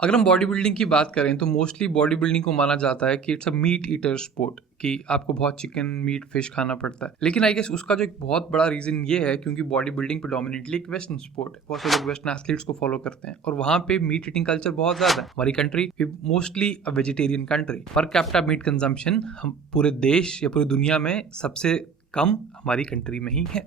अगर हम body building की बात करें तो मोस्टली बॉडी बिल्डिंग को माना जाता है कि it's a meat eater sport, कि आपको बहुत चिकन मीट फिश खाना पड़ता है। लेकिन आई गेस उसका जो एक बहुत बड़ा रीजन ये है क्योंकि बॉडी बिल्डिंग प्रेडोमिनेटली एक वेस्टर्न स्पोर्ट है, बहुत से लोग वेस्टर्न एथलीट्स को फॉलो करते हैं और वहाँ पे मीट ईटिंग कल्चर बहुत ज्यादा है। हमारी country mostly a vegetarian country, per capita meat consumption हम पूरे देश या पूरी दुनिया में सबसे कम हमारी कंट्री में ही है।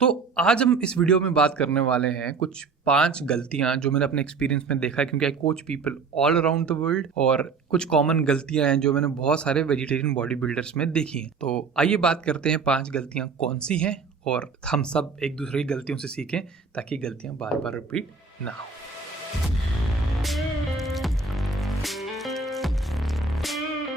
तो आज हम इस वीडियो में बात करने वाले हैं कुछ 5 गलतियां जो मैंने अपने एक्सपीरियंस में देखा है, क्योंकि आई coach people all around the world, और कुछ कॉमन गलतियां हैं जो मैंने बहुत सारे वेजिटेरियन बॉडी बिल्डर्स में देखी हैं। तो आइए बात करते हैं 5 गलतियां कौन सी हैं और हम सब एक दूसरे की गलतियों से सीखें ताकि गलतियां बार बार रिपीट ना हो।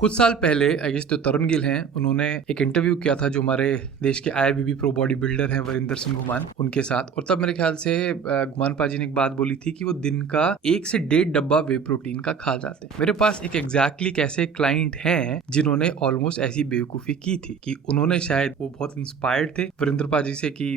कुछ साल पहले आई गेस जो तरुण गिल हैं उन्होंने एक इंटरव्यू किया था जो हमारे देश के IFBB प्रो बॉडी बिल्डर हैं वरिंदर सिंह घुमान, उनके साथ। और तब मेरे ख्याल से घुमान पाजी ने एक बात बोली थी कि वो दिन का 1 से 1.5 डब्बा वे प्रोटीन का खा जाते हैं। मेरे पास एक एग्जैक्टली कैसे क्लाइंट हैं जिन्होंने ऑलमोस्ट ऐसी बेवकूफी की थी कि उन्होंने शायद वो बहुत इंस्पायर्ड थे वरिंदर पाजी से कि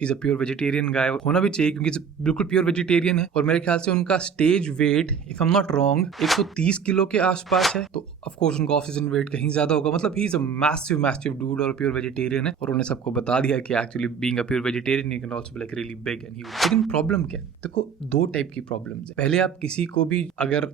इज अ प्योर वेजिटेरियन गाय, होना भी चाहिए क्योंकि बिल्कुल प्योर वेजिटेरियन है। और मेरे ख्याल से उनका stage weight if I am not wrong 130 kilo के आसपास है। तो ऑफकोर्स उनका ऑफ सीजन वेट कहीं ज्यादा होगा, मतलब he is a massive dude और प्योर वेजिटेरियन है। और उन्होंने सबको बता दिया कि actually being a pure vegetarian you can also be like really big and huge. लेकिन प्रॉब्लम क्या है? देखो, 2 टाइप की प्रॉब्लम्स है। पहले आप किसी को भी अगर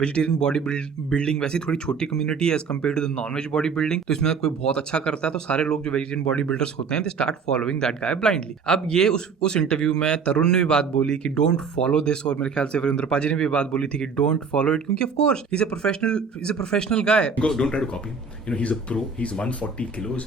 वेजिटेरियन बॉडी बिल्डिंग वैसी थोड़ी छोटी कम्युनिटी है as compare to the non veg bodybuilding, तो इसमें कोई बहुत अच्छा करता है तो सारे लोग जो वेजिटेरियन बॉडी बिल्डर्स होते हैं they start following that guy blindly. अब ये उस इंटरव्यू में तरुण ने भी बात बोली कि डोंट फॉलो दिस, और मेरे ख्याल से वरिंदर पाजी ने भी बात बोली थी कि डोंट फॉलो इट, क्योंकि of course he is a professional guy. Don't try to copy him. You know, he's a pro. He's 140 kilos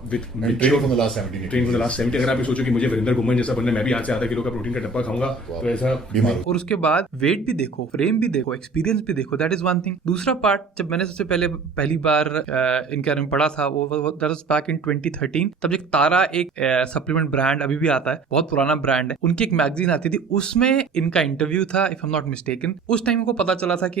with trained from the last 70. Trained from the last 70. अगर आप ये सोचो कि मुझे वरिंदर घुमन जैसा बनना, मैं भी आज से आधा किलो का प्रोटीन का डब्बा खाऊंगा तो ऐसा बीमार। और उसके बाद वेट भी देखो, फ्रेम भी देखो, एक्सपीरियंस भी देखो, दैट इज वन थिंग। दूसरा पार्ट, जब मैंने सबसे पहली बार इनके बारे में पढ़ा था वो दैट वाज बैक इन 2013। तब एक तारा एक सप्लीमेंट ब्रांड अभी भी आता है, बहुत पुराना ब्रांड है, उनकी एक मैगजीन आती थी, उसमें इनका इंटरव्यू था if I am not mistaken. उस टाइम को पता चला था कि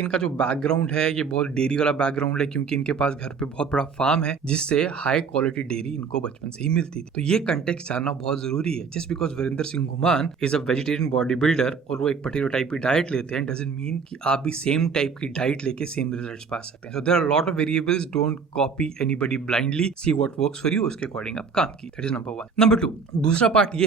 इनका जो बैकग्राउंड है ये बहुत डेयरी वाला बैकग्राउंड है, क्योंकि इनके पास घर पे बहुत बड़ा फार्म है जिससे हाई क्वालिटी डेयरी इनको बचपन से ही मिलती थी। तो ये कंटेक्स्ट जानना बहुत जरूरी है। Just because Varinder Singh Ghuman is a vegetarian body builder और वो एक पर्टिकुलर टाइप की डाइट लेते हैं, डजंट मीन कि आप भी सेम टाइप की डाइट लेके सेम रिजल्ट्स पा सकते हैं। So there are lot of variables, don't copy anybody blindly, see what works for you, उसके अकॉर्डिंग आप काम कीजिए। That is number 1। नंबर 2, दूसरा पार्ट ये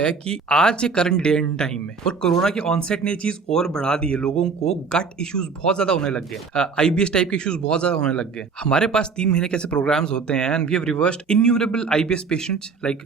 है कि आज के करंट डे एंड टाइम में और कोरोना के ऑनसेट ने ये चीज और बढ़ा दी है, लोगों को गट इश्यूज बहुत ज्यादा होने लग गए, IBS टाइप के इश्यूज बहुत ज्यादा होने लग गए। हमारे पास 3 महीने कैसे प्रोग्राम्स होते हैं and we have reversed innumerable IBS patients like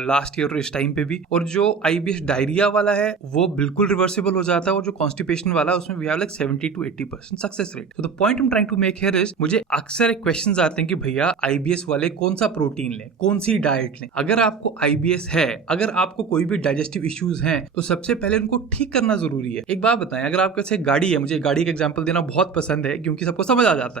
last year और इस टाइम पे भी। और जो IBS डायरिया वाला है वो बिल्कुल रिवर्सिबल हो जाता है, और जो कॉन्स्टिपेशन वाला है उसमें we have like 70 to 80% success rate. तो the point I am trying to make here is, मुझे अक्सर क्वेश्चंस आते हैं कि भैया IBS वाले कौन सा प्रोटीन लें, कौन सी डाइट लें। अगर आपको IBS है, अगर आपको कोई भी डाइजेस्टिव इश्यूज हैं, तो सबसे पहले उनको ठीक करना जरूरी है। एक बात बताएं, अगर आपके पास एक गाड़ी है, मुझे गाड़ी का एग्जांपल देना बहुत पसंद है क्योंकि सबको समझ आ जाता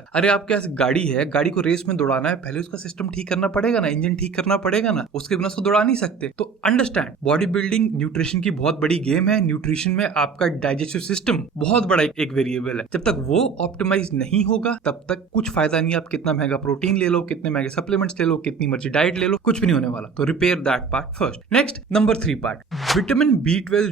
है। अरे आपके पास गाड़ी है, गाड़ी को रेस में दौड़ाना है, पहले उसका सिस्टम ठीक करना पड़ेगा ना, इंजन ठीक करना पड़ेगा ना, उसके बिना उसको दौड़ा नहीं सकते। तो अंडरस्टैंड, बॉडी बिल्डिंग न्यूट्रिशन की बहुत बड़ी गेम है। न्यूट्रिशन में आपका डाइजेस्टिव सिस्टम बहुत बड़ा एक वेरिएबल है। जब तक वो ऑप्टिमाइज नहीं होगा तब तक कुछ फायदा नहीं। आप कितना महंगा प्रोटीन ले लो, कितने महंगे सप्लीमेंट्स ले लो, कितनी मर्जी डाइट ले लो, कुछ भी नहीं होने वाला। तो repair that part first. Next, number 3 part, vitamin B12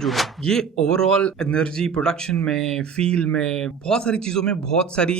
जो है ये ओवरऑल एनर्जी प्रोडक्शन में, फील में, बहुत सारी चीजों में बहुत सारी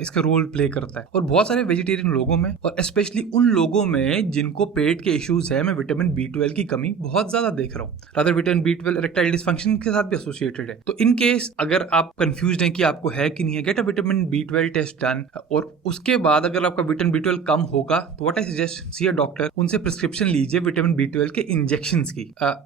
इसका रोल प्ले करता है। और बहुत सारे वेजिटेरियन लोगों में और स्पेशली उन लोगों में जिनको पेट के इश्यूज है, मैं विटामिन B12 की कमी बहुत ज्यादा देख रहा हूँ। Rather vitamin B12 erectile dysfunction के साथ भी एसोसिएटेड है। तो इन केस अगर आप कंफ्यूज्ड हैं कि आपको है कि नहीं है, get a vitamin B12 test done. और उसके बाद अगर आपका विटामिन B12 कम होगा तो what I suggest, see a doctor, उनसे प्रिस्क्रिप्शन लीजिए विटामिन B12 के इंजेक्शंस की,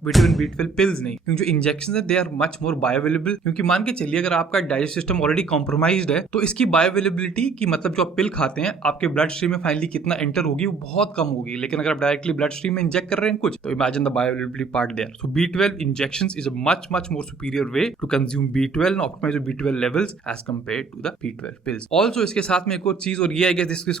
विटामिन B12 पिल्स नहीं, क्योंकि जो इंजेक्शंस है they are much more bioavailable. क्योंकि मान के चलिए अगर आपका डाइजेस्ट सिस्टम ऑलरेडी कॉम्प्रोमाइज्ड है तो इसकी बायोअवेलेबिलिटी की, मतलब जो आप पिल खाते हैं आपके ब्लड स्ट्रीम में फाइनली कितना एंटर होगी वो बहुत कम होगी। लेकिन अगर आप डायरेक्टली ब्लड स्ट्रीम में इंजेक्ट कर रहे हैं कुछ, तो imagine the bioavailability part there. So B12 injections is a much more superior way to consume B12 and optimize your B12 levels as compared to the B12 pills. Also इसके साथ में एक और चीज, और ये I guess this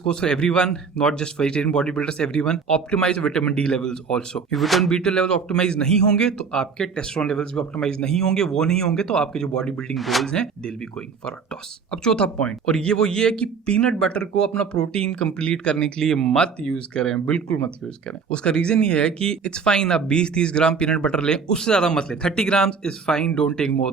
goes for everyone, not just vegetarian bodybuilders, everyone, optimize vitamin D levels also. if vitamin B12 levels optimize नहीं होंगे तो आपके testosterone levels भी optimize नहीं होंगे, वो नहीं होंगे तो आपके जो बॉडी बिल्डिंग गोल्स हैं they'll be going for a toss. अब चौथा पॉइंट, और ये है कि पीनट बटर को अपना प्रोटीन कंप्लीट करने के लिए मत यूज करें, बिल्कुल मत यूज करें। उसका रीजन ये है कि इट्स फाइन आप 20-30 ग्राम पीनट बटर लें, उससे ज्यादा मत लें। 30 gram is fine, don't take more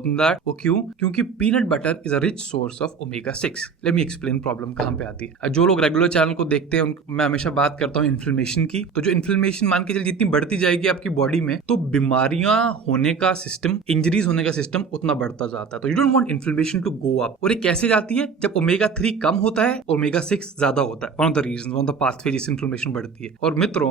than that. वो क्यों? क्योंकि peanut butter is a rich source of omega 6। Let me explain problem कहां पे आती है। जो लोग रेगुलर चैनल को देखते हैं मैं हमेशा बात करता हूँ इन्फ्लेमेशन की। तो जो इन्फ्लेमेशन मान के चलिए जितनी बढ़ती जाएगी आपकी बॉडी में, तो बीमारियां होने का सिस्टम, इंजरीज होने का सिस्टम उतना बढ़ता जाता है। तो you don't want inflammation to go up. और ये कैसे जाती है? जब ओमेगा 3 कम होता है, ओमेगा 6 ज्यादा होता है। One of the reason, one of the pathway जिससे इन्फ्लेमेशन बढ़ती है। और मित्रों,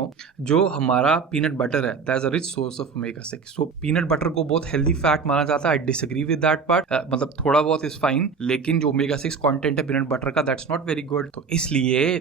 जो हमारा पीनट बटर है that is a rich source of omega 6। So peanut butter को बहुत हेल्दी फैट माना जाता है। I disagree with that part. मतलब थोड़ा बहुत इज फाइन, लेकिन जो ओमेगा 6 कंटेंट है पीनट बटर का दैट्स नॉट वेरी गुड। तो इसलिए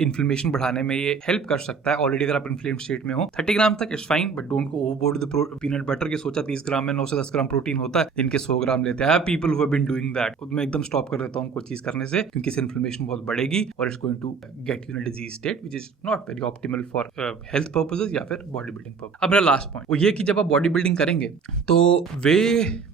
इन्फ्लेमेशन बढ़ाने में ये हेल्प कर सकता है। ऑलरेडी अगर आप इन्फ्लेम्ड स्टेट में हो 30 ग्राम तक it's fine, but don't go overboard the peanut butter के। सोचा 30 ग्राम में 9 से 10 ग्राम प्रोटीन होता है, जिनके 100 ग्राम लेते हैं। People who have been doing that, मैं एकदम स्टॉप कर देता हूँ कोई चीज करने से, क्योंकि इससे इन्फ्लेमेशन बहुत बढ़ेगी और it's going to get you in a disease state which is not very optimal for health purposes या फिर बॉडी बिल्डिंग पर्पस। अब मेरा लास्ट पॉइंट वो ये कि जब आप बॉडी बिल्डिंग करेंगे तो वे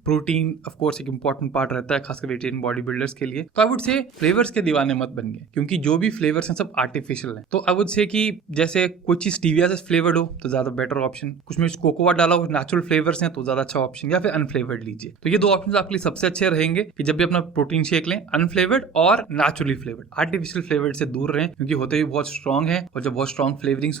प्रोटीन ऑफ कोर्स एक इंपॉर्टेंट पार्ट रहता है, खासकर वेजिटेरियन बॉडी बिल्डर्स के लिए। तो आई वुड से फ्लेवर्स के दीवाने मत बनिए, क्योंकि जो भी फ्लेवर्स हैं सब आर्टिफिशियल हैं। तो आई वुड से कि जैसे कोई चीज स्टीविया से फ्लेवर्ड हो तो ज्यादा बेटर ऑप्शन, कुछ में कोकोआ डाला हो, नेचुरल फ्लेवर्स हैं तो ज्यादा अच्छा ऑप्शन, या फिर अनफ्लेवर्ड लीजिए। तो ये दो ऑप्शन आपके लिए सबसे अच्छे रहेंगे कि जब भी अपना प्रोटीन शेक लें, अनफ्लेवर्ड और नेचुरली फ्लेवर्ड। आर्टिफिशियल फ्लेवर्ड से दूर रहें, क्योंकि होते भी बहुत स्ट्रॉन्ग है। और जब बहुत स्ट्रॉन्ग फ्लेवरिंग्स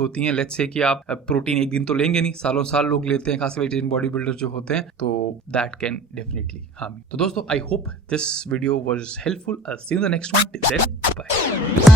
होती हैं, लेट्स से कि आप प्रोटीन एक दिन तो लेंगे नहीं, सालों साल लोग लेते हैं, खासकर वेजिटेरियन बॉडी बिल्डर जो होते हैं, तो that can definitely harm you. तो दोस्तों, I hope this video was helpful. I'll see you in the next one. Till then, bye.